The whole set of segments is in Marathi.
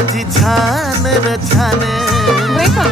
माझी छान र छान, होय का?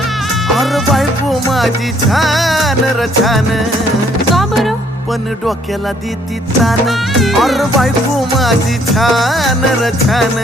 अरे बायको माझी छान र छान, का बरं? पण डोक्याला देती तान. अरे बायको माझी छान र छान,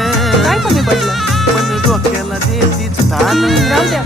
काय कमी पडलं? पण डोक्याला देती तान. राहू द्या.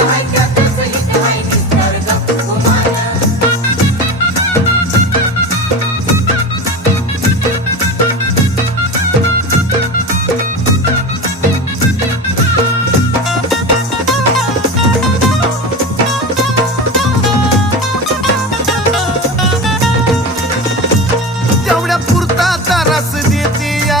तेवढ्या पुरता तारास देती या,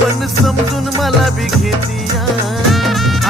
पण समजून मला बी घेती या.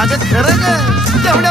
अगं खरं ग, तेवढ्या